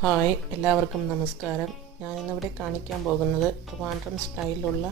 Hi, എല്ലാവർക്കും നമസ്കാരം. ഞാനിന്നിവിടെ കാണിക്കാൻ പോകുന്നത് ട്രിവാൻഡ്രം സ്റ്റൈലിലുള്ള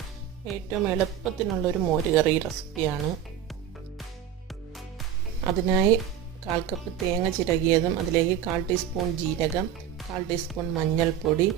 ഏറ്റവും എളുപ്പത്തിനുള്ളൊരു മോരുകറി റെസിപ്പിയാണ്. അതിനായി 1/4 കപ്പ് തേങ്ങ ചിരകിയതും അതിലേക്ക് 1/4 ടീസ്പൂൺ ജീരകം, 1/4 ടീസ്പൂൺ മഞ്ഞൾപ്പൊടി,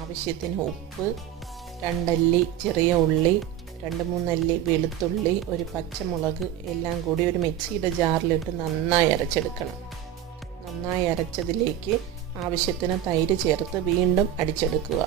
ആവശ്യത്തിന് ഉപ്പ്, 2 അല്ലി ചെറിയ ഉള്ളി, 2-3 അല്ലി വെളുത്തുള്ളി, ഒരു പച്ചമുളക് എല്ലാം കൂടി ഒരു മിക്സിയുടെ ജാറിലിട്ട് നന്നായി അരച്ചെടുക്കണം. നന്നായി അരച്ചതിലേക്ക് ആവശ്യത്തിന് തൈര് ചേർത്ത് വീണ്ടും അടിച്ചെടുക്കുക.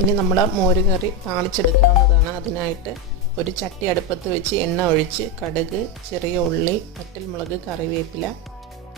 ഇനി നമ്മുടെ മോരുകറി താളിച്ചെടുക്കാവുന്നതാണ്. അതിനായിട്ട് ഒരു ചട്ടി അടുപ്പത്ത് വെച്ച് എണ്ണ ഒഴിച്ച് കടുക്, ചെറിയ ഉള്ളി, വറ്റൽമുളക്, കറിവേപ്പില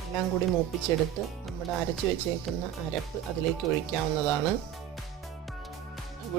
എല്ലാം കൂടി മൂപ്പിച്ചെടുത്ത് നമ്മുടെ അരച്ച് വെച്ചേക്കുന്ന അരപ്പ് അതിലേക്ക് ഒഴിക്കാവുന്നതാണ്.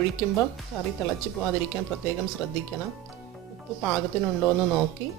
ഒഴിക്കുമ്പം കറി തിളച്ച് പോകാതിരിക്കാൻ പ്രത്യേകം ശ്രദ്ധിക്കണം. ഉപ്പ് പാകത്തിനുണ്ടോ എന്ന് നോക്കി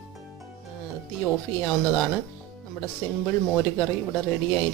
തീ ഓഫ് ചെയ്യാവുന്നതാണ്. നമ്മുടെ സിമ്പിൾ മോരുകറി ഇവിടെ റെഡി ആയിരിക്കും.